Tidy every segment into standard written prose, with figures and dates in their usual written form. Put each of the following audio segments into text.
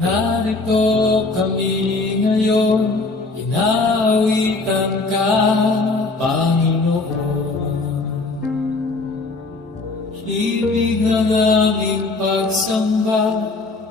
Narito kami ngayon, inaawitan ka, Panginoon. Ibig ng aming pagsamba,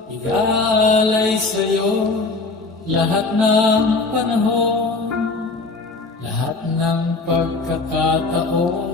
iaalay sa'yo lahat ng panahon, lahat ng pagkakataon.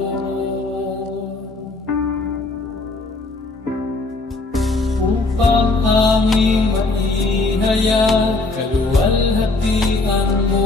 Upang aming maihayag, kaluwalhatian mo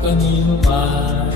kanino man,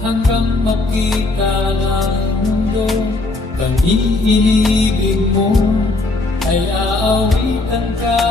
hanggang makita ng mundo kami inibig mo, ay aawitan ka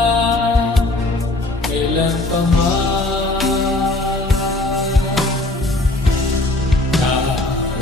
kailan pa man.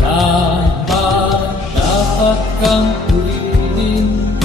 Karapat dapat kang purihin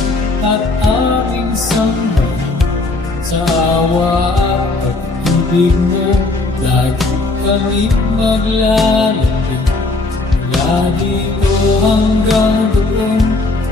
at aming sambahin, sa awa at pag-ibig mo lagi kami maglalambing. Mula dito hanggang doon,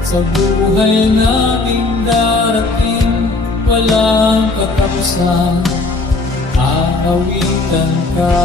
sa buhay naming darating, walang katapusan, aawitan ka.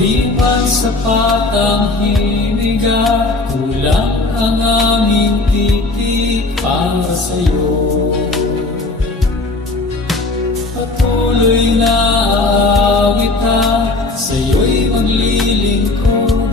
Di man sapat ang hiniga, kulang ang aming titik para sa'yo. Patuloy na aawit ka, sa'yo'y maglilingkod,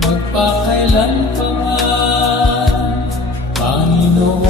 magpakailan pa man, Panginoon.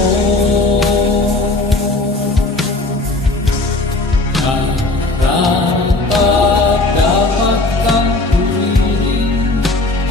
Karapat dapat kang purihin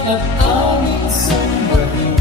at aming sambahin,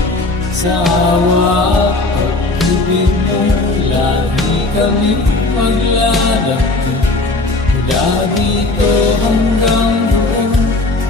sa awa at pag-ibig mo lagi kami maglalambing. Mula dito hanggang doon,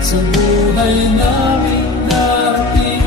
sa buhay naming darating,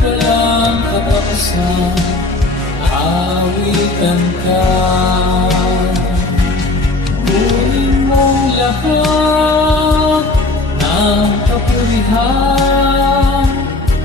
walang katapusan, aawitan ka. Kunin mong lahat ng kapurihan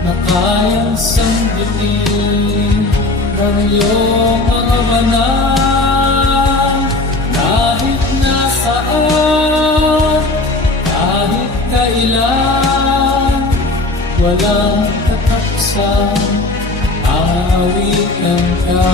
na kayang sanggitin ng iyong mga banal, kahit nasaan, kahit kailan, walang katapusan, aawitan ka.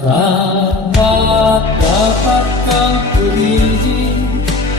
Karapat dapat kang purihin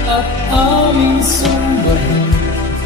at aming sambahin,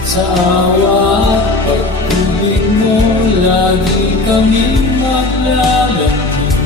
sa awa at pag-ibig mo lagi kami maglalambing.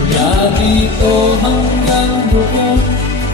Mula dito hanggang doon,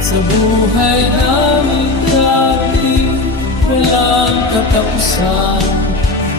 sa buhay namin darating, walang katapusan,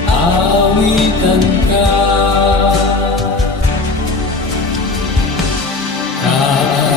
aawitan ka.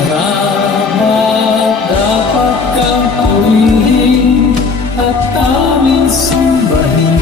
Karapat dapat kang purihin at aming sambahin,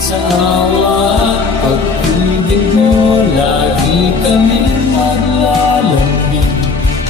sa awa at pag-ibig mo lagi kami maglalambing.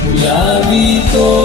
Mula dito